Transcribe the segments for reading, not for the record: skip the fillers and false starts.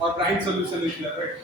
or brine solution is there, right?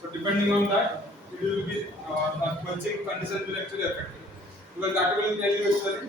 So depending on that, it will be the quenching condition will actually affect it, because that will tell you actually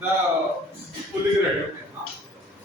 the cooling rate, okay?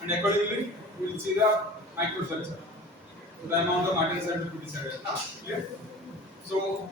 And accordingly we will see the microstructure. So the amount of martensite will be decided. Clear? So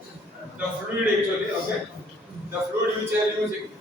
the fluid actually, okay, the fluid which I am using,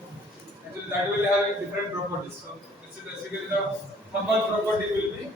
actually that will have different properties. So this is basically the thermal property will be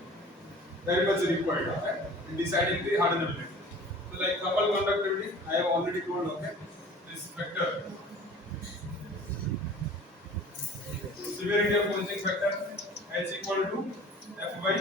very much required, okay, in deciding the hardenability. So like thermal conductivity, I have already told, okay, this vector, severity of quenching factor is equal to F by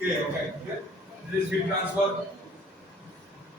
K, okay, here. This is heat transfer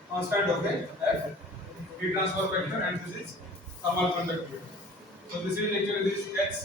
constant, okay, F, heat transfer factor, and this is thermal conductivity. So this is actually this H,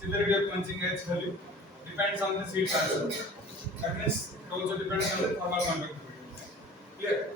severity of quenching H value depends on the heat transfer. That means it also depends on the thermal conductivity. Clear?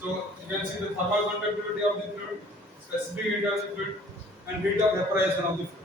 So you can see the thermal conductivity of the fluid, specific heat of the fluid, and heat of evaporation of the fluid.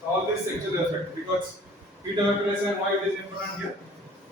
So all this actually affect, because heat of evaporation, why it is important here?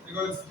Because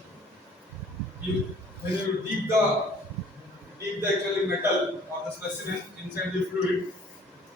you, when you deep the actually metal or the specimen inside the fluid,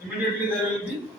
immediately there will be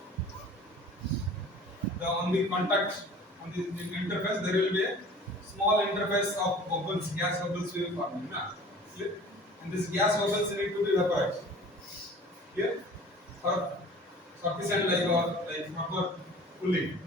the on the contact on the interface there will be a small interface of bubbles, gas bubbles will form. Clear? And this gas bubbles need to be evaporated. Here for sufficient like proper cooling.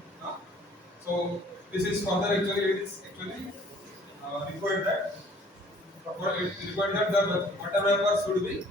So this is further actually it is actually required that it required that the water vapor should be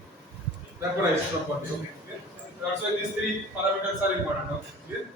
vaporized properly. Okay. Clear? That's why these three parameters are important. Okay. Clear?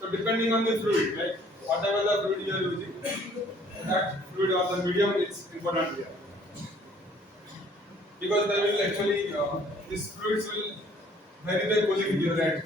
So depending on the fluid, like whatever the fluid you are using, that fluid or the medium is important here. Because they will actually, these fluids will vary the cooling rate.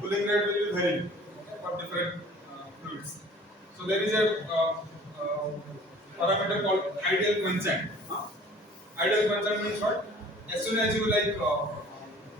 Cooling rate will be vary, okay, for different fluids. So there is a parameter called ideal quenchant. Ideal quenchant means what? As soon as you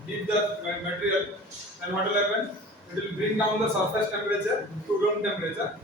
heat the material, then what will happen? It will bring down the surface temperature to room temperature,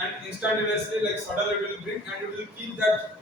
and instantaneously, like suddenly, it will bring and it will keep that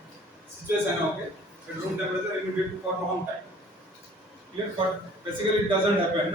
situation, okay, at room temperature immediately for a long time. Clear? But basically, it doesn't happen.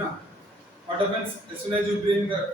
What happens as soon as you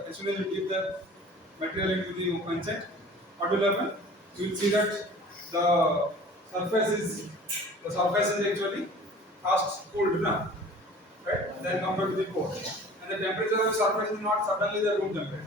as soon as you dip the material into the quenchant, what will happen? You will see that the surface is actually fast cooled, right? Then compared to the core, and the temperature of the surface is not suddenly the room temperature.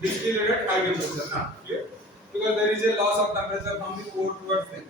It is still at high temperature, clear? Because there is a loss of temperature from the core towards the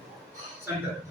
center.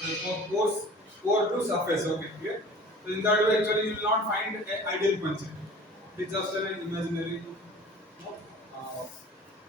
So core to surface, okay, clear? So in that way, actually, you will not find an ideal quenchant. It is just an imaginary uh,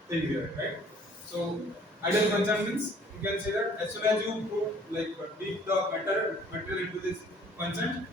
thing here, right? So ideal quenchant means you can say that as soon as you put deep the material into this quenchant,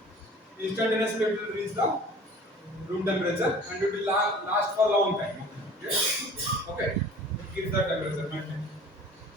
instantaneously it will reach the room temperature and it will last for a long time. Okay, okay, it keeps the temperature maintained.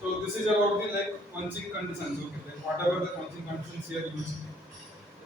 So this is about the quenching conditions. Okay, like whatever the quenching conditions here you see,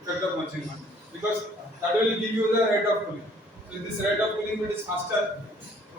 affect the quenching condition, because that will give you the rate of cooling. So if this rate of cooling is faster,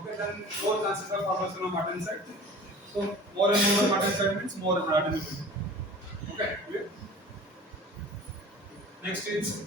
okay, then more chances of formation of martensite. So more and more martensite means more hardenability. Okay, clear? Next is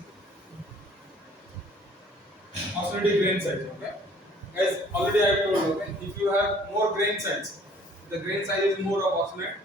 oscillating grain size. Okay, as already I have told. Okay, if you have more grain size, the grain size is more of oscillate,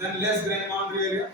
then less grain boundary area.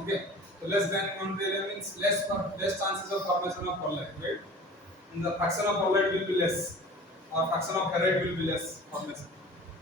Okay, so less grain boundary area means less chances of formation of pearlite, right? And the fraction of pearlite will be less, or fraction of ferrite will be less formation,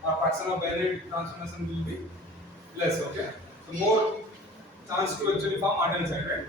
or fraction of bainite transformation will be less. Okay, so more chance to actually form andesite, right?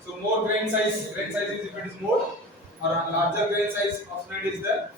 So more grain size is if it is more, or a larger grain size of cement is there,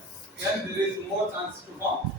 then there is more chance to form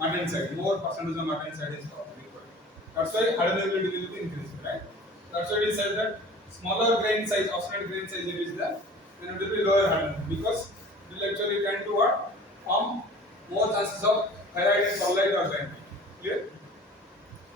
andesite. More percentage of andesite is required. That's why hardenability will be increased, right? That's why it says that smaller grain size, obstinate grain size it is there, then it will be lower hardenability, because it will actually tend to what? Form more chances of ferrite and pearlite or granite. Clear?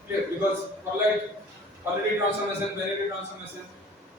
Clear? Because pearlite, pearlite transformation, granite transformation,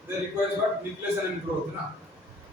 they requires what? Nucleation and growth.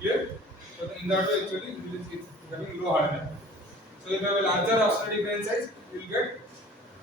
Clear? So in that way, actually, it is having low hardenability. So if you have a larger obstinate grain size, you will get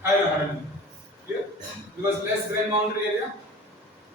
higher hardenability. Clear? Because less grain boundary area,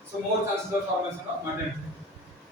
so more chances of formation of mud and clay.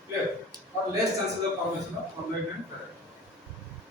Clear? Or less chances of formation of organic and ferrite.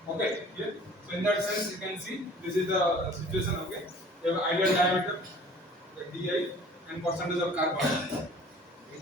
Okay, clear? So in that sense, you can see this is the situation. Okay, you have ideal diameter, di, and percentage of carbon. You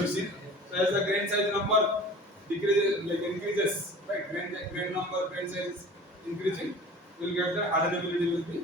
have seen. So as the grain size number decreases, like increases, right? Grain number, grain size is increasing. You will get the hardenability will be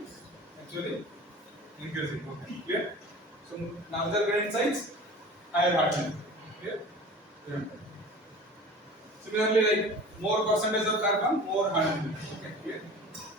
actually increasing. Okay, clear? So larger grain size, higher hardenability. Clear? Yeah. Similarly, like more percentage of carbon, more hardenability. Okay, clear?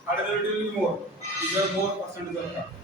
Hardenability will be more. You have more percentage of carbon.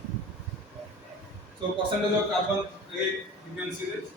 So percentage of carbon, you can see this.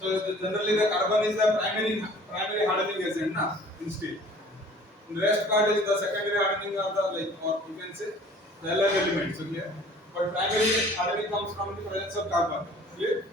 So generally the carbon is the primary hardening agent, na, in steel. The rest part is the secondary hardening of the, like, or you can say the alloy elements. So here, but primary hardening comes from the presence of carbon. Clear?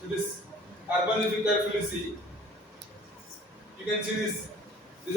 So this carbon, if you carefully see, you can see this. This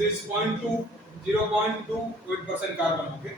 is 0.2, 0.28% carbon. Okay.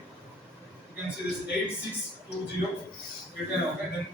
You can see this 8620. Written, okay. Then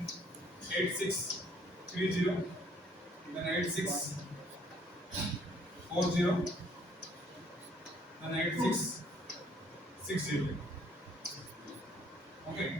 8630. Then 8640. Then 8660. Okay.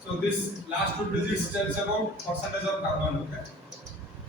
So this last two digits tells about percentage of carbon. Okay.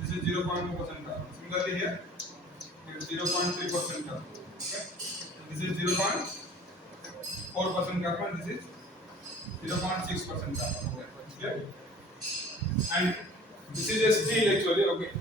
This is 0.2% carbon. Similarly here, it is 0.3% carbon. Okay. This is 0.4% carbon. This is 0.6% carbon. Okay. Yeah. And this is a steel actually. Okay.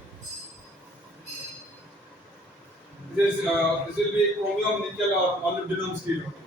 This will be chromium, nickel, or molybdenum steel. Okay.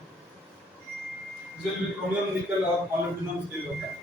This will be chromium, nickel, or molybdenum steel. Okay.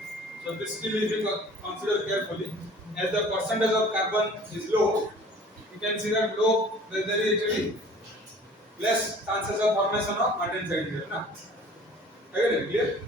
So this steel, if you consider carefully, as the percentage of carbon is low, you can see that low there is actually less chances of formation of martensite here. Na? Again, clear?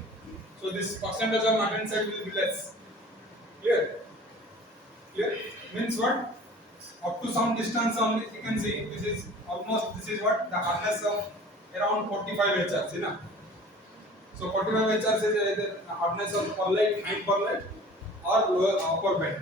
So this percentage of martensite will be less. Clear? Clear? Means what? Up to some distance only, you can see this is almost, this is what the hardness of around 45 HRs. You know? So 45 HRs is either the hardness of perlite, fine perlite, or lower upper bend.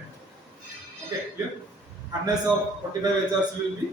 Okay, clear? Hardness of 45 HRs will be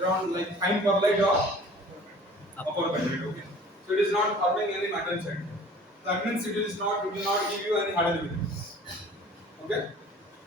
around like fine perlite or upper bend. Okay. So it is not forming any martensite. That means it will not give you any hardenability. Okay.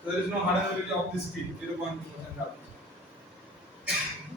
So there is no hardenability of this steel, 0.2% carbon.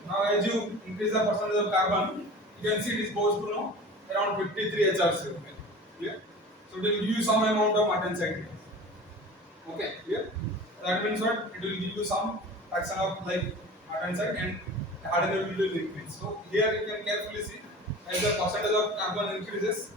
Now as you increase the percentage of carbon, you can see it goes to now around 53 HRs. Okay. Clear? So it will give you some amount of martensite. Okay, clear? That means what? It will give you some fraction of like martensite and the hardenability will increase. So here you can carefully see as the percentage of carbon increases,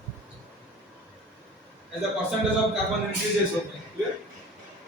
okay, clear?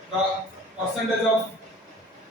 The percentage of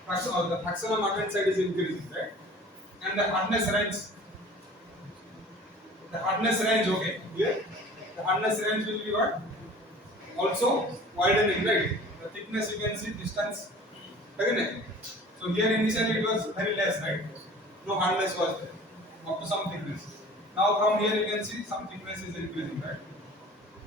the fraction of martensite is increasing, right? And the hardness range, okay, clear? The hardness range will be what? Also widening, right? The thickness, you can see distance. Again, so here initially it was very less, right? No hardness was there, up to some thickness. Now from here you can see some thickness is increasing, right?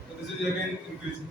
So this is again increasing.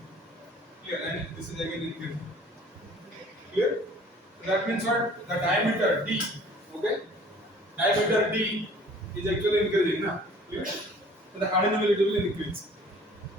Clear? And this is again increasing. Clear? So that means what? The diameter D, okay? Diameter D is actually increasing, na? Clear? So the hardenability will increase.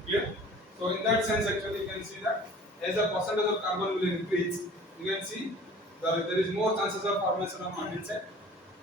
Clear? So in that sense, actually, you can see that as the percentage of carbon will increase, you can see there is more chances of formation of martensite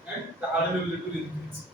and the hardenability will increase.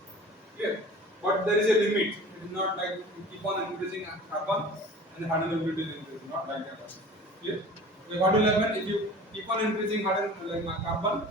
Clear? But there is a limit. It is not like you keep on increasing carbon and the hardenability will increase. Not like that. Clear? So what will happen if you keep on increasing carbon?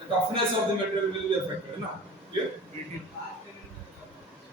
The toughness of the material will be affected. Na? Clear?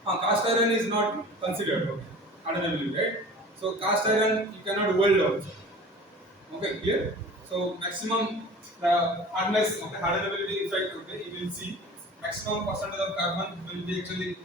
Cast iron is not considered. Okay. Hardenability, right? So cast iron you cannot weld also. Okay, clear? So maximum hardness, okay, hardenability effect, okay, you will see maximum percentage of carbon will be actually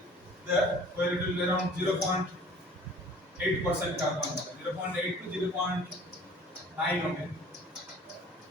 there, where it will be around 0.8% carbon, 0.8 to 0.9, okay.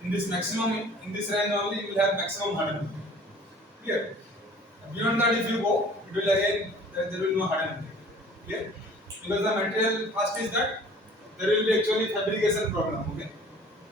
In this maximum, in this range only, you will have maximum hardenability. Clear? Beyond that, if you go, it will again there will be no hardenability. Clear? Because the material first is that there will be actually fabrication problem, okay.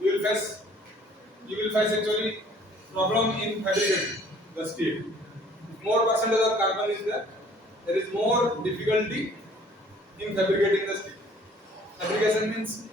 you will face you will face actually problem in fabricating the steel. If more percentage of carbon is there, there is more difficulty in fabricating the steel. Fabrication means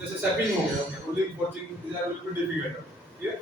जैसे shaping हो गया, okay, rolling, forging, these are will be difficult. Yeah.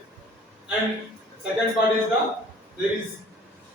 And second part is there is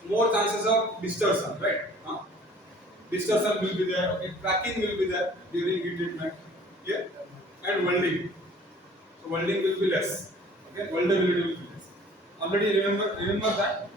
more chances of distortion, right? Distortion will be there, okay, cracking will be there during heat treatment, yeah, and welding. So welding will be less, okay, weldability will be less. Already remember that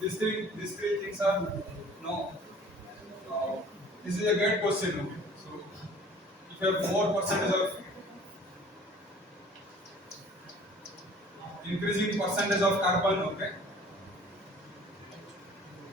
these three things are no. This is a great question, okay. So if you have more percentage of increasing percentage of carbon, okay,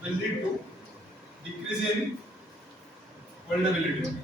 will lead to decrease in weldability.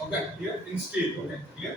Okay, here in steel, okay, here.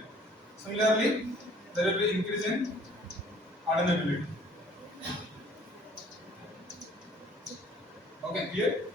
Similarly, there will be increase in hardenability. Okay, here,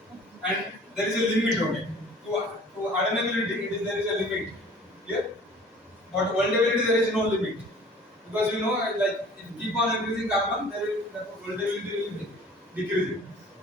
and there is a limit, okay. To hardenability, there is a limit. Here, but weldability there is no limit, because like if you keep on increasing carbon, the weldability will be decreasing.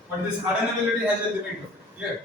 But this hardenability has a limit, okay. Here,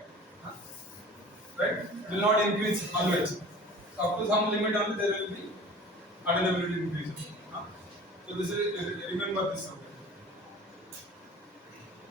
right? It will not increase always. So up to some limit only there will be hardenability increase. So this is remember this, okay.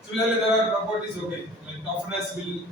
Similarly, there are properties, okay, like toughness will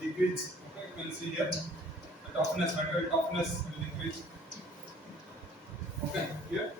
decrease. Okay, you can see here the toughness, material toughness will decrease. Okay, here,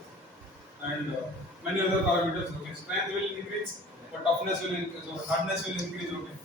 and many other parameters. Okay, strength will increase, but toughness will increase, or hardness will increase. Okay,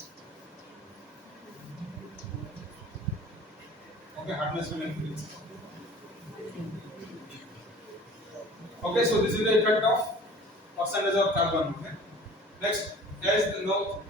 okay, hardness will increase. Okay, so this is the effect of percentage of carbon. Okay, next, as you know,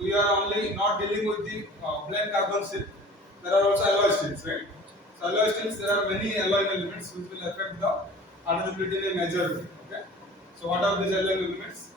we are only not dealing with the plain carbon steel. There are also alloy steels, right? So alloy steels, there are many alloy elements which will affect the hardenability in a major way. Okay, so what are these alloy elements?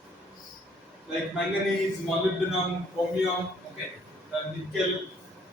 Like manganese, molybdenum, chromium, okay, then nickel,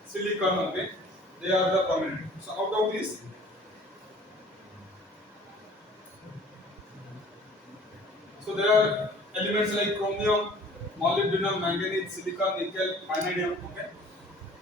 silicon, okay, they are the prominent. So out of these, so there are elements like chromium, molybdenum, manganese, silicon, nickel, vanadium, okay.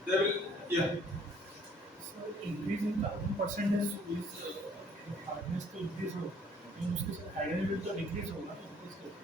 They will, yeah. So increase in carbon percentage is hardness तो increase हो लेकिन उसके साथ hydrogen तो decrease होगा ना increase कैसे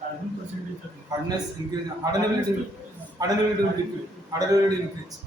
carbon percentage तो Hardness increase, hardenability will decrease, hardenability increase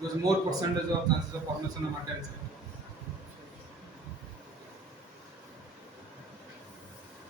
because more percentage of chances of formation of hardness.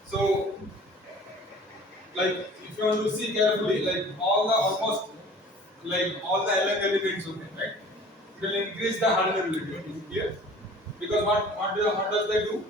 So, like if you want to see carefully, like almost like all the elements, okay, right? It will increase the hardenability. Here, because what does they do?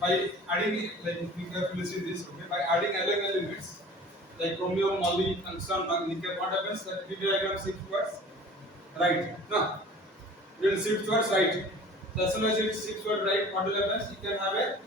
By adding, like if you carefully see this, okay, by adding elements like chromium, moly, tungsten, nickel, what happens? That T.V.Rajan shifts towards right. No, it will shift towards right. So as soon as it shifts towards right, what will happen? You can have a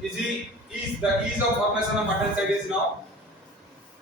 the ease of formation of martensite is now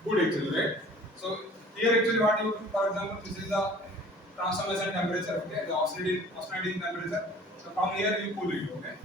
good actually, right? So here actually what you do, for example, this is the transformation temperature, okay, the oscillating temperature. So from here you cool it, okay.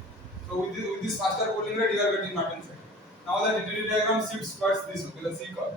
So with this faster cooling rate, you are getting martensite. Now the utility diagram shifts towards this, okay, the C curve.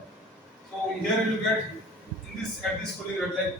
So here you will get in this at this cooling rate, like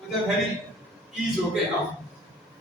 with a very ease, okay,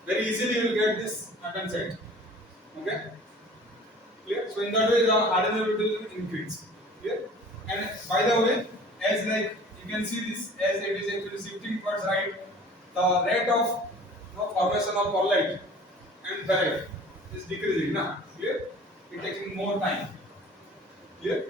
very easily you will get this martensite, okay. Clear? So in that way the hardenability will increase. Clear? And by the way, as like you can see this, as it is actually shifting towards right, the rate of formation of pearlite and ferrite is decreasing. Now, clear? It taking more time. Clear?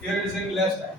Here it is in less time.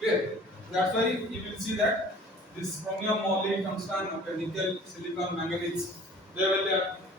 Clear? That's why you will see that this chromium, moly, tungsten, okay, nickel, silicon, manganese, they will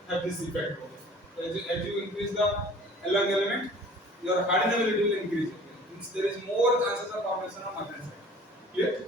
have this effect. Okay. So as you increase the alloy element, your hardenability will increase. Okay. Means there is more chances of formation of martensite. Clear?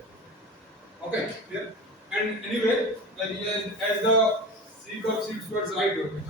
Okay, clear? And anyway, like as the C curve shifts towards right, okay,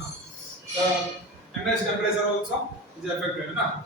the MS temperature also is affected. Clear?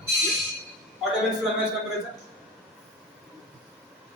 What happens to MS temperature?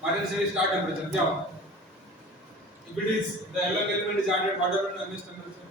Martensite start temperature क्या होगा? If it is the along element is added, what happens to MS temperature?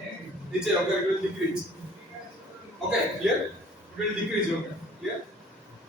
Okay, it will decrease. Okay, clear? It will decrease. Okay, clear?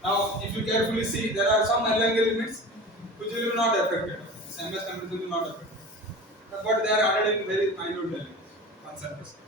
Now, if you carefully see, there are some along elements which will not affected. This MS temperature will not affect, but they are added in very minute values, concentration.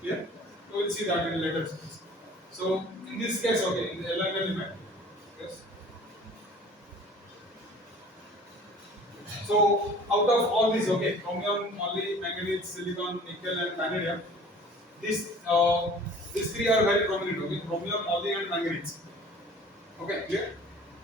Clear? We will see that in later steps. So, in this case, okay, in the along element, yes. So, out of all these, okay, chromium, moly, manganese, silicon, nickel, and vanadium, these three are very prominent. Okay, chromium, moly, and manganese. Okay, clear?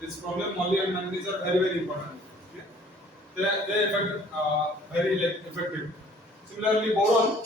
This chromium, moly, and manganese are very important. Clear? They affect very like effective. Similarly, boron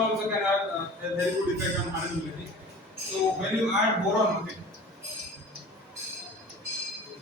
also can have a very good effect on hardenability. So when you add boron, okay,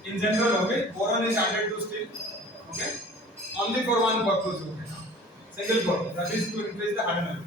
in general, okay, boron is added to steel, okay, only for one purpose, okay, single purpose, that is to increase the hardenability.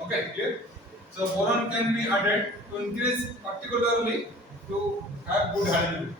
Okay, clear? So boron can be added to increase particularly to have good hardenability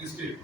in steel.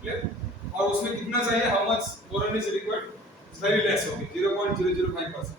Clear? और उसमें कितना चाहिए? How much boron is required? It's very less, okay, 0.005%,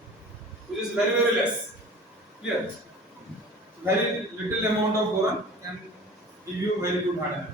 which is very less. Clear? Very little amount of boron can give you very good hardenability.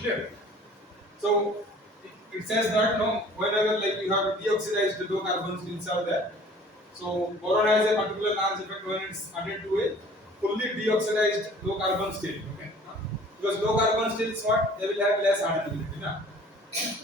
Clear? So it says that no, whenever like you have deoxidized low carbon steels are there. So boron has a particular large effect when it's added to a fully deoxidized low carbon steel. Okay, because low carbon steel is what they will have less hardenability. Na?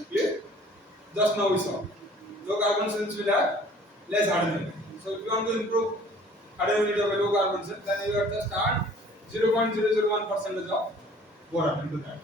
Clear? Just now we saw low carbon steels will have less hardenability. So if you want to improve hardenability of a low carbon steel, then you have to start 0.001% of boron into that.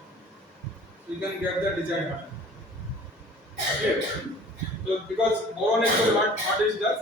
So you can get the desired hardenability. Clear? So because boron actually what it does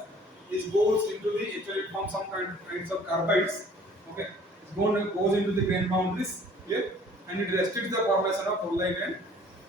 is goes into the actually it forms some kinds of carbides. Okay, it goes into the grain boundaries here and it restricts the formation of chloride and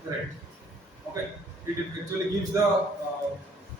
ferrite. Okay, it actually gives the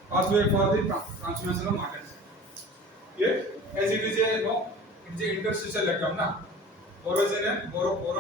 pathway for the transformation of matters. Here, as it is a it's a interstitial atom na. Boron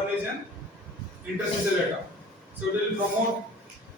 is an interstitial atom. So it will promote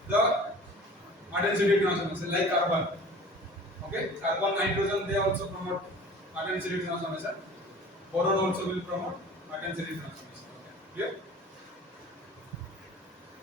the density transformation like carbon. Okay, carbon, nitrogen, they also promote density transformation. Boron also will promote density transformation. Okay, clear?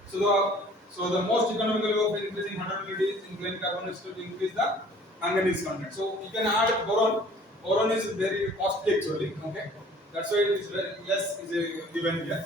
So the most economical way of increasing hardenability in plain carbon is to increase the manganese content. So you can add boron. Boron is very costly actually. Okay, that's why it is very less is given here.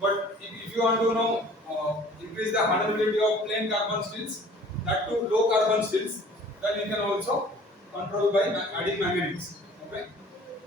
But if you want to increase the hardenability of plain carbon steels, that to low carbon steels, then you can also control by adding manganese. Okay,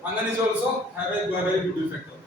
manganese also have a very good effect. Okay?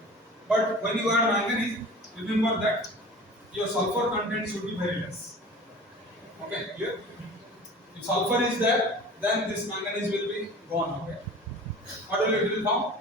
But when you add manganese, remember that your sulfur content should be very less. Okay, clear? If sulfur is there, then this manganese will be gone. Okay, what will it will form?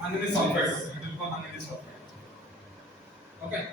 Manganese sulfide. It will form manganese sulfide. Okay,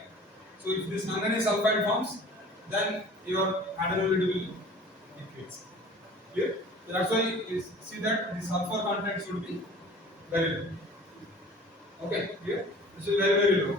so if this manganese sulfide forms, then your hardenability will increase. Clear? So that's why you see that the sulfur content should be very low. Okay, clear? This is very low.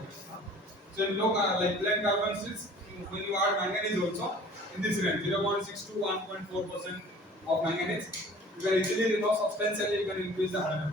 So in low like plain carbon steels, when you add manganese also in this range 0.6 to 1.4% of manganese, you can easily substantially you can increase the hardenability.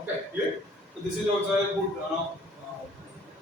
Okay, clear? So this is also a good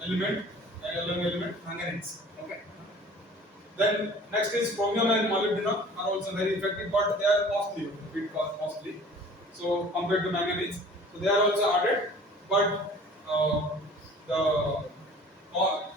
element, manganese. Okay. Then next is chromium and molybdenum are also very effective, but they are costly, a bit costly. So compared to manganese, so they are also added, but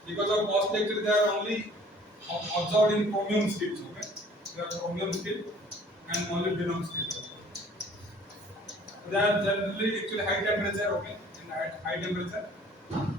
because of cost actually they are only absorbed in chromium steels. Okay, they are chromium steel and molybdenum steel. They are generally actually high temperature. Okay, in high temperature,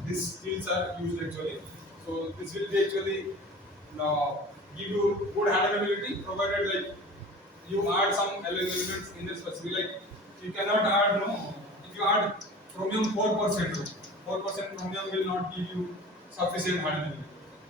these steels are used actually. So this will be actually give you good hardenability provided like you add some elements in the specific like you cannot add if you add chromium 4%, 4% chromium will not give you sufficient hardenability.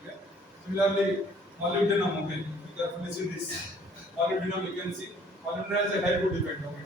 Okay? Similarly, molybdenum, okay, you carefully see this. Molybdenum you can see molybdenum has a very good effect. Okay.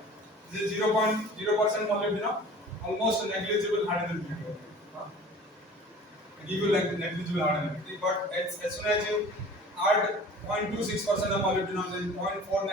This is 0.0% molybdenum, almost negligible hardenability. Okay. Give you like negligible hardenability, but as soon as you add 0.26% of molybdenum, then 0.49,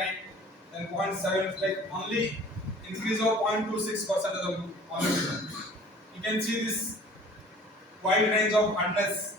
then 0.7, like only increase of 0.26% of the molybdenum. You can see this wide range of hardness,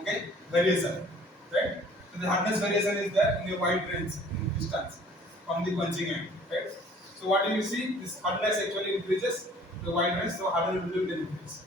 okay, variation, right? So the hardness variation is there in a wide range in distance from the punching end, right? So what do you see? This hardness actually increases the wide range, so hardenability will increase.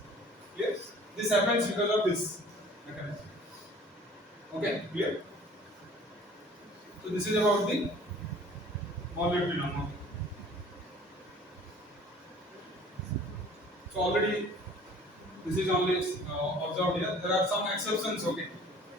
Clear? This happens because of this mechanism. Okay, clear? So this is about the molybdenum. So already this is only observed here. There are some exceptions. Okay,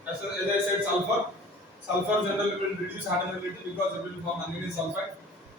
as I said, sulfur generally will reduce hardenability because it will form manganese sulfide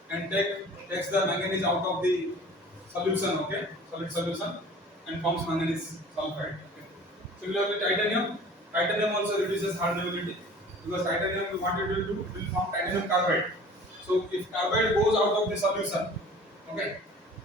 and takes the manganese out of the solution. Okay, solid solution and forms manganese sulfide. Okay. Similarly, titanium also reduces hardenability because titanium what it will do will form titanium carbide. So if carbide goes out of the solution, okay,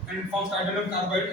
and forms titanium carbide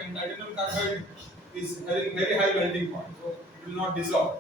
is having very high melting point, so it will not dissolve.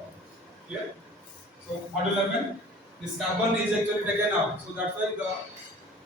Clear? So what will happen? This carbon is actually taken out, so that's why the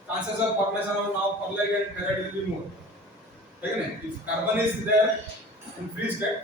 chances of formation of now pearlite and ferrite will be more. Okay? If carbon is there in free state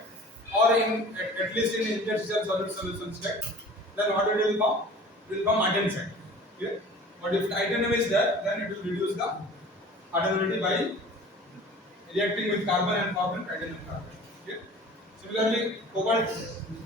or in at least in interstitial solid solution state, then what it will form? It will form andesite. Clear? But if titanium is there, then it will reduce the hardenability by reacting with carbon and forming titanium carbide. Okay? Similarly, cobalt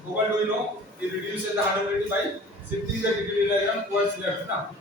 we know it reduces the hardenability by shifting the degree diagram towards left. Now,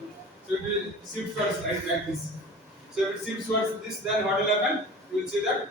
so it will shift towards right like this. So if it shifts towards this, then what will happen? You will see that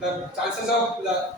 the chances of the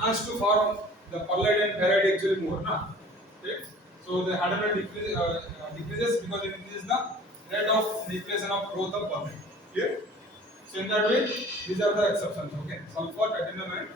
chance to form the pearlite and ferrite actually more. Na? Okay? So the hardenability decreases because it increases the rate of depletion of growth of pearlite. Clear? So in that way, these are the exceptions. Okay, sulfur, titanium, and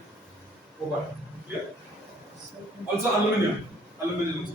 cobalt. Clear? Also aluminum. Aluminum. So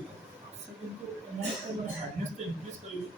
इनको hardness तो increase करेगी.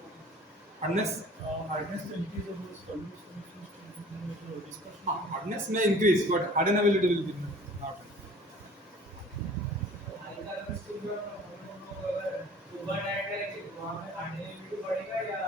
Hardness. Hardness तो increase of the solutions discussion. Hardness may increase, but hardenability will be not. high carbon steel जो हम लोग अगर over add करेंगे तो वहाँ पे हार्डनिंग बढ़ेगा या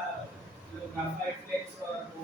जो ग्राफाइट फ्लेक्स और वो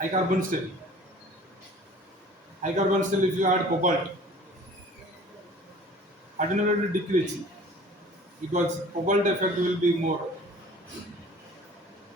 High carbon steel. High carbon steel, if you add cobalt, hardenability will decrease because cobalt effect will be more.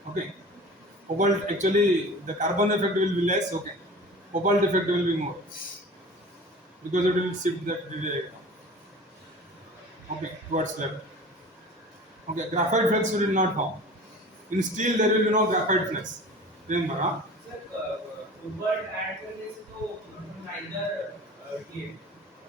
Okay. Cobalt actually the carbon effect will be less. Okay. Cobalt effect will be more because it will shift that diagram. Okay, towards left. Okay, graphite flux will not form. In steel there will be no graphite flux. Remember, huh? Over add करने से तो neither ये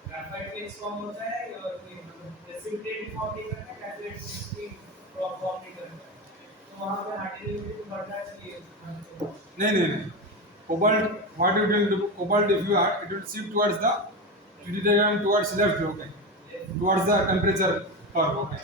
graphite flex form होता है और ये precipitate form नहीं करता है ग्राफाइट की ड्रॉप फॉर्म नहीं करता है तो वहाँ पे हार्डनिंग बढ़ना चाहिए. नहीं. Cobalt, what it will do? Cobalt, if you add, it will shift towards the diagram towards left. Okay, towards the temperature curve. Okay.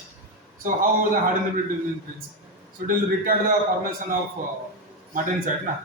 So how the hardenability will increase? So it will retard the formation of martensite, na?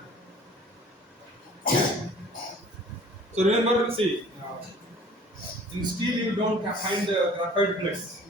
So remember, see, in steel you don't find the graphite flux.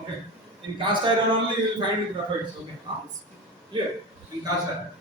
Okay. In cast iron only you will find graphites. Okay. Clear? In cast iron.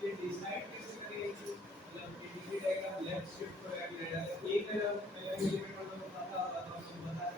So ये decide कैसे करें कि मतलब degree diagram left shift हो जाएगा एक element को बता सकते हैं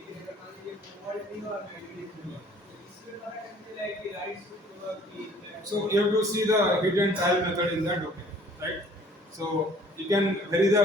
एक अगर मान लीजिए फॉरवर्ड भी और नेगेटिव भी इसमें पता कैसे चलेगा कि राइट शिफ्ट होगा कि So you have to see the hit and trial method in that. Okay. Right. So you can vary the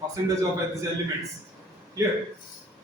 percentage of these elements. Clear?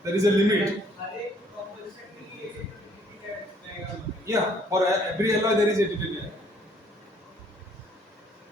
There is a limit. हर एक composition के लिए एक degree diagram. Yeah. For every alloy there is a TTT.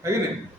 Again,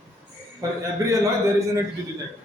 for every alloy there is an TTT diagram.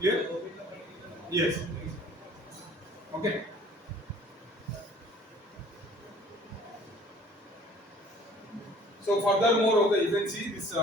Clear? Yes. Okay. So furthermore, okay, you can see this.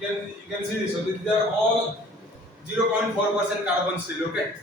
You can see this. So these are all 0.4% carbon steel. Okay.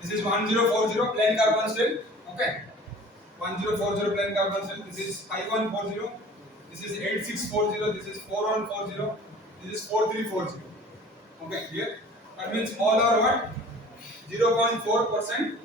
This is 1040 plain carbon steel. Okay. 1040 plain carbon steel. This is 5140. This is 8640. This is 4140. This is 4340. Okay, clear? That means all are what? 0.4%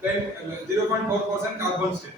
plain 0.4% carbon steel.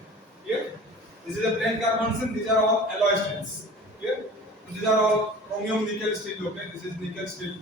Clear? This is a plain carbon steel. These are all alloy steels. Clear? These are all chromium nickel steel. Okay. This is nickel steel.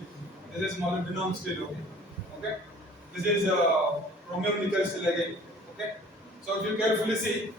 This is molybdenum steel. Okay. Okay. This is chromium nickel steel again. Okay. So if you carefully see,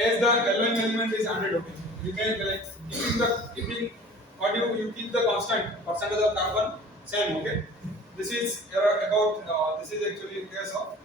as the alloying element is added, okay, you can like keeping what you keep the constant percentage of carbon same. Okay. This is about this is actually case of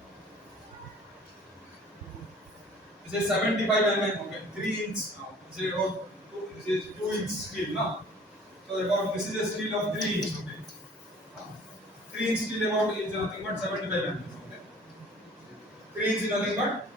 this is 75 mm, okay, 3 inch. This is about this is 2 inch steel now. So about this is a steel of 3 inch, okay. 3 inch steel about is nothing but 75 mm, okay. 3 inch is nothing but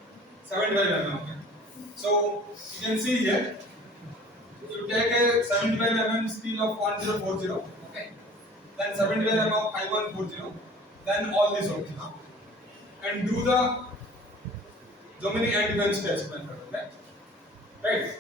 75 mm, okay. So you can see here, you take a 75 mm steel of 1040, okay. Then 75 mm of 5140, then all this, okay, and do the Gemini and defense test method, okay. Right?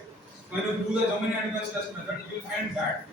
When you do the Gemini and defense test method, you will find that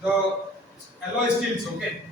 the alloy steels, okay,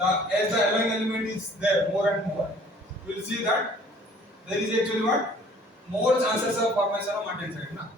as the alloying element is there more and more, you will see that there is actually what? More chances of formation of martensite. Na?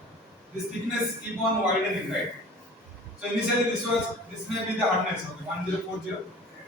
This thickness keep on widening, right? So initially this may be the hardness, okay, 1040. As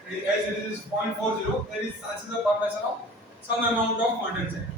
it is 0.40, there is chances of formation of some amount of martensite.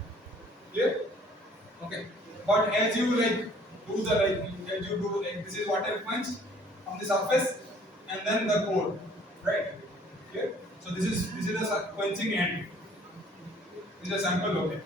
Clear? Okay. But as you like do the as you do like this is water quench on the surface and then the core, right? Clear? So this is the quenching end. This is a sample, okay.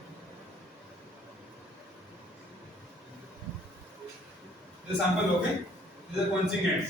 This is a sample, okay. This is a quenching end.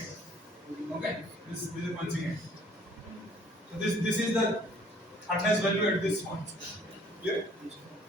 Okay. This is a quenching end. So this is the hardness value at this point. Clear?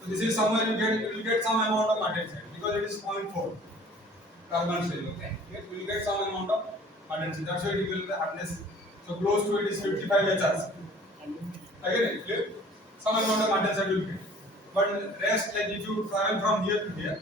So this is somewhere you will get some amount of martensite because it is 0.4 carbon steel. Okay, you will get some amount of martensite. That's why it will the hardness. So close to it is 55 HRs. Again, clear? Some amount of martensite you will get. But rest, like if you travel from here to here,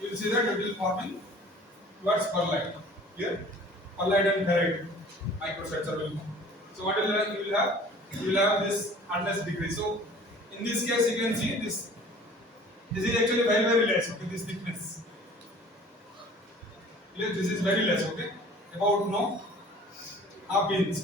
you will see that it will forming towards perlite. Clear? Perlite and ferrite microstructure will form. So what will you will have? You will have this hardness degree. So in this case, you can see this. This is actually very less. Okay, this thickness. Clear? This is very less. Okay, about no half inch.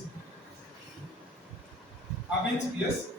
Half inch, yes.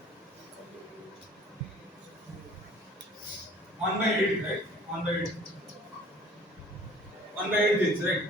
1/8, right? 1/8. 1/8 inch, right?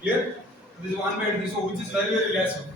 Clear? This is 1/8, so which is very less. Okay.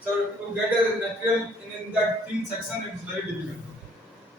So to get a material in that thin section, it is very difficult.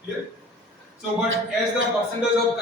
Clear? So, but as the percentage of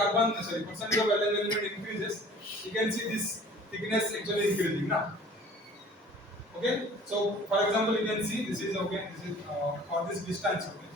percentage of alloying element increases, you can see this thickness actually increasing, na? Okay. So, for example, you can see this is okay. This is for this distance. Okay.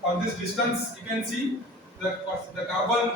For this distance, you can see the carbon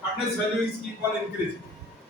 hardness value is keep on increasing.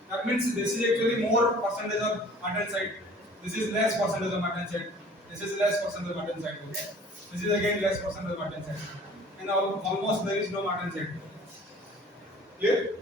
That means this is actually more percentage of martensite. This is less percentage of martensite. This is less percentage of martensite. Okay. This is again less percentage of martensite. And almost there is no martensite. Clear?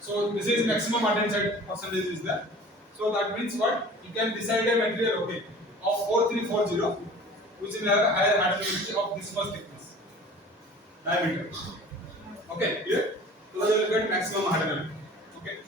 So this is maximum martensite percentage is there. So that means what? You can decide a material, okay, of 4340, which will have a higher hardenability of this much thickness, diameter. Okay, clear? So you will get maximum hardenability. Okay.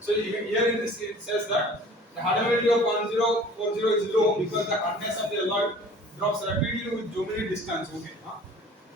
So here in this it says that the hardenability of 1040 is low because the hardness of the alloy drops rapidly with geometry distance. Okay.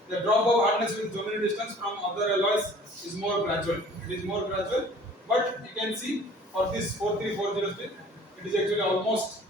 The drop of hardness with geometry distance from other alloys is more gradual. It is more gradual, but you can see for this 4340 steel, it is actually almost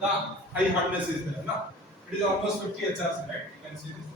the high hardness is there. No? It is almost 50 HRs, right? You can see this.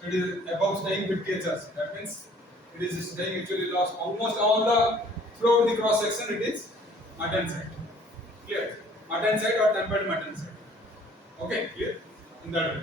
So it is above staying 50 HRs. That means it is staying actually lost almost all the throughout the cross section. It is martensite. Clear? Martensite or tempered martensite. Okay, clear? In that way.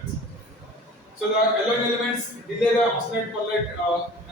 So the alloying elements delay the oxidate perlite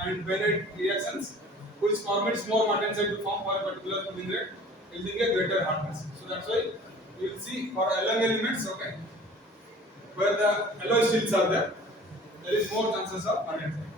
and Behera reactions, which permits more martensite to form for a particular cooling rate, yielding a greater hardness. So that's why you will see for alloying elements, okay, where the alloy steels are there, there is more chances of martensite.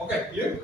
Okay, clear?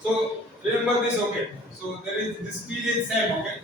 So remember this, okay. So there is this steel is same, okay.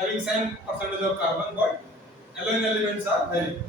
having same percentage of carbon, but alloying elements are varying.